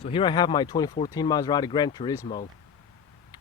So here I have my 2014 Maserati Granturismo,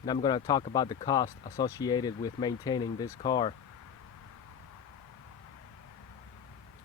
and I'm going to talk about the cost associated with maintaining this car.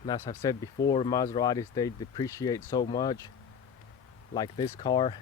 And as I've said before, Maseratis, they depreciate so much. Like this car,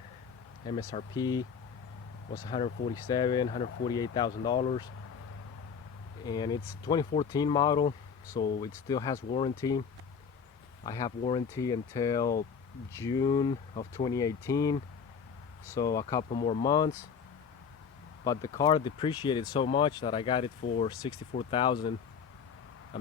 MSRP was $148,000, and it's 2014 model, so it still has warranty. I have warranty until June of 2018, so a couple more months. But the car depreciated so much that I got it for 64,000.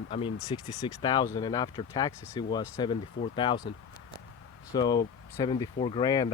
I mean 66,000, and after taxes it was 74,000. So 74 grand.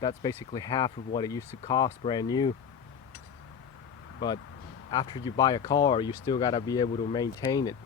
That's basically half of what it used to cost brand new. But after you buy a car, you still gotta be able to maintain it.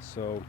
So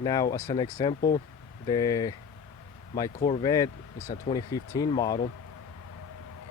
now, as an example, my Corvette is a 2015 model,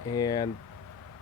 and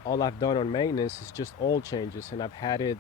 all I've done on maintenance is just oil changes, and I've had it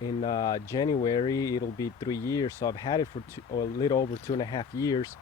in January. It'll be 3 years, so I've had it for a little over 2.5 years.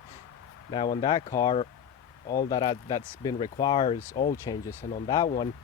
Now on that car, all that's been required is oil changes, and on that one,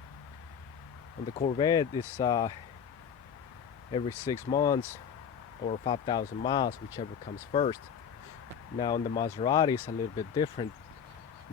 on the Corvette, is every 6 months or 5,000 miles, whichever comes first. Now on the Maserati, it's a little bit different.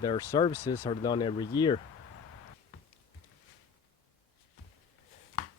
Their services are done every year.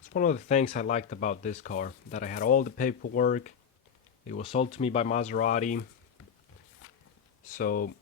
It's one of the things I liked about this car, that I had all the paperwork. It was sold to me by Maserati, so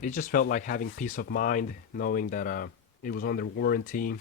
it just felt like having peace of mind knowing that it was under warranty,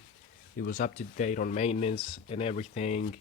it was up to date on maintenance and everything,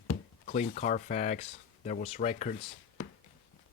clean Carfax, there was records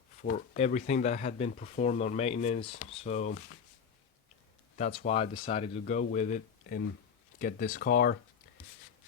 for everything that had been performed on maintenance. So that's why I decided to go with it and get this car.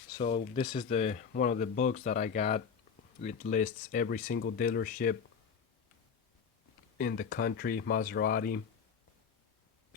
So this is one of the books that I got. It lists every single dealership in the country, Maserati.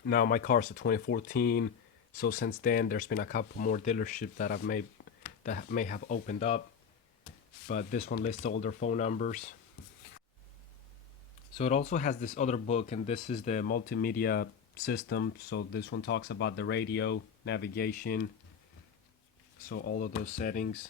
Now my car is a 2014, so since then there's been a couple more dealerships that may have opened up, but this one lists all their phone numbers. So it also has this other book, and this is the multimedia system. So this one talks about the radio, navigation, so all of those settings.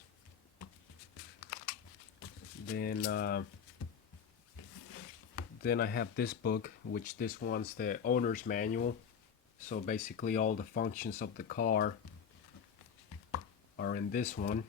Then I have this book, which this one's the owner's manual. So basically all the functions of the car are in this one.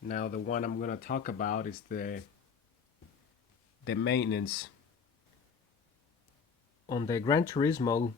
Now the one I'm going to talk about is the maintenance. On the Granturismo,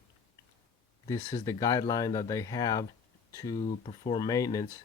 this is the guideline that they have to perform maintenance.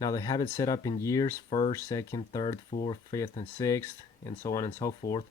Now they have it set up in years: first, second, third, fourth, fifth, and sixth, and so on and so forth.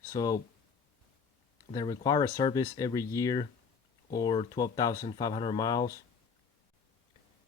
So they require a service every year or 12,500 miles.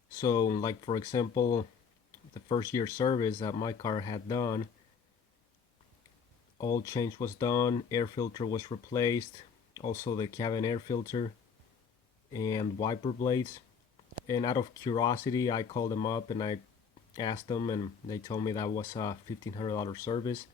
So like, for example, the first year service that my car had done, oil change was done, air filter was replaced, also the cabin air filter and wiper blades. And out of curiosity, I called them up and I asked them, and they told me that was a $1,500 service.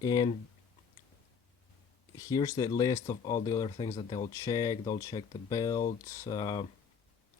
And here's the list of all the other things that they'll check. They'll check the belts,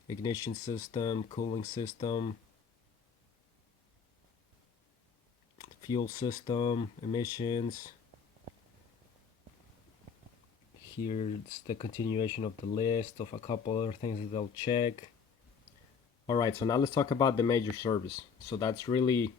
ignition system, cooling system, fuel system, emissions. Here's the continuation of the list of a couple other things that they'll check. Alright, so now let's talk about the major service. So that's really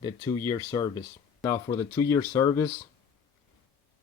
the 2-year service. Now for the 2-year service,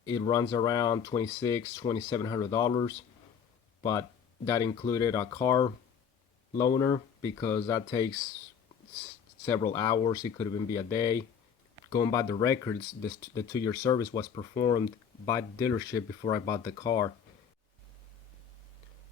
it runs around $2,700, but that included a car loaner, because that takes several hours. It could even be a day. Going by the records, the 2-year service was performed by the dealership before I bought the car.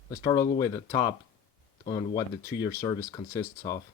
Let's start all the way at the top on what the 2-year service consists of.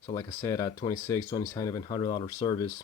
So like I said, a $2,700 service,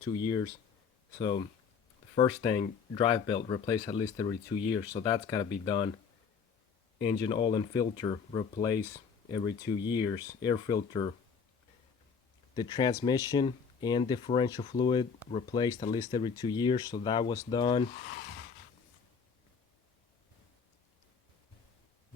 2 years. So the first thing, drive belt, replace at least every 2 years. So that's got to be done. Engine oil and filter, replace every 2 years. Air filter. The transmission and differential fluid replaced at least every 2 years, so that was done.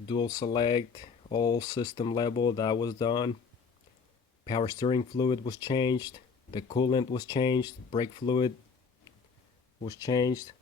Dual select, all system level, that was done. Power steering fluid was changed, the coolant was changed, brake fluid was changed.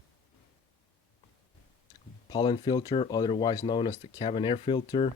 Pollen filter, otherwise known as the cabin air filter.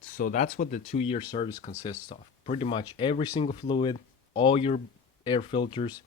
So that's what the 2-year service consists of. Pretty much every single fluid, all your air filters,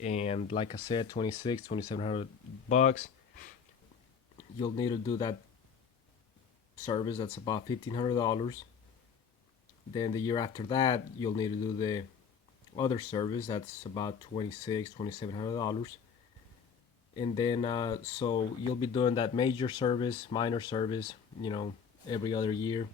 and like I said, 2,700 bucks. You'll need to do that service. That's about $1,500. Then the year after that, you'll need to do the other service. That's about $2,700. And then so you'll be doing that major service, minor service, every other year.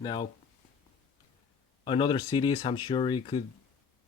Now, in other cities, I'm sure it could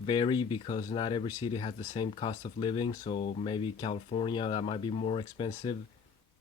vary because not every city has the same cost of living. So maybe California, that might be more expensive,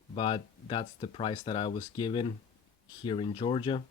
but that's the price that I was given here in Georgia.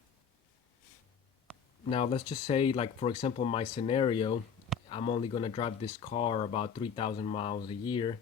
Now, let's just say, like, for example, my scenario, I'm only going to drive this car about 3,000 miles a year.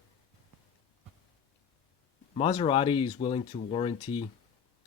Maserati is willing to warranty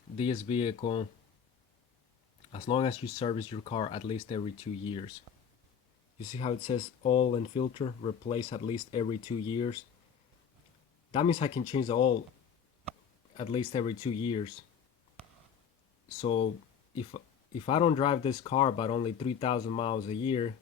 this vehicle as long as you service your car at least every 2 years. You see how it says oil and filter replace at least every 2 years? That means I can change the oil at least every 2 years. So if I don't drive this car but only 3,000 miles a year,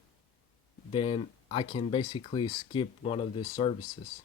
then I can basically skip one of these services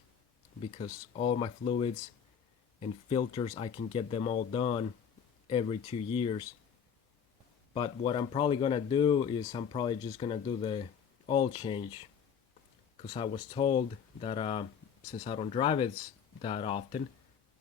because all my fluids and filters, I can get them all done every 2 years. But what I'm probably gonna do is I'm probably just gonna do the oil change, because I was told that since I don't drive it that often,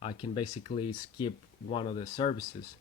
I can basically skip one of the services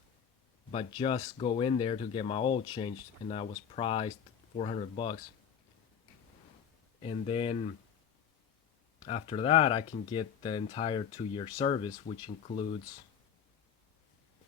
but just go in there to get my oil changed, and I was priced 400 bucks. And then after that, I can get the entire 2-year service, which includes,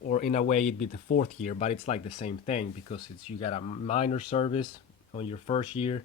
or in a way it'd be the 4th year, but it's like the same thing because you got a minor service on your 1st year.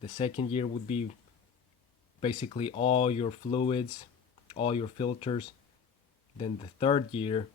The 2nd year would be basically all your fluids, all your filters. Then the 3rd year,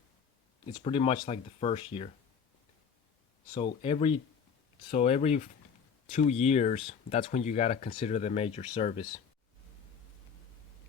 it's pretty much like the 1st year. So every 2 years, that's when you gotta consider the major service.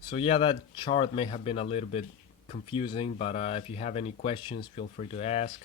So yeah, that chart may have been a little bit confusing, but if you have any questions, feel free to ask,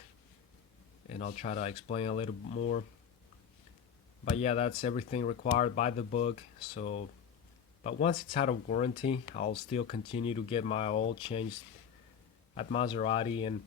and I'll try to explain a little more. But yeah, that's everything required by the book. So, but once it's out of warranty, I'll still continue to get my oil changed at Maserati, and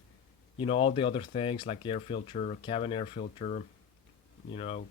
all the other things like air filter, cabin air filter,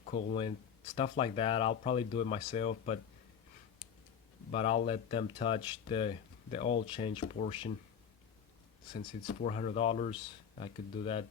coolant, stuff like that. I'll probably do it myself, but I'll let them touch the oil change portion. Since it's $400, I could do that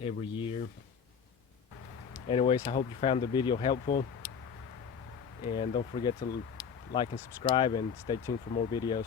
every year. Anyways, I hope you found the video helpful, and don't forget to like and subscribe, and stay tuned for more videos.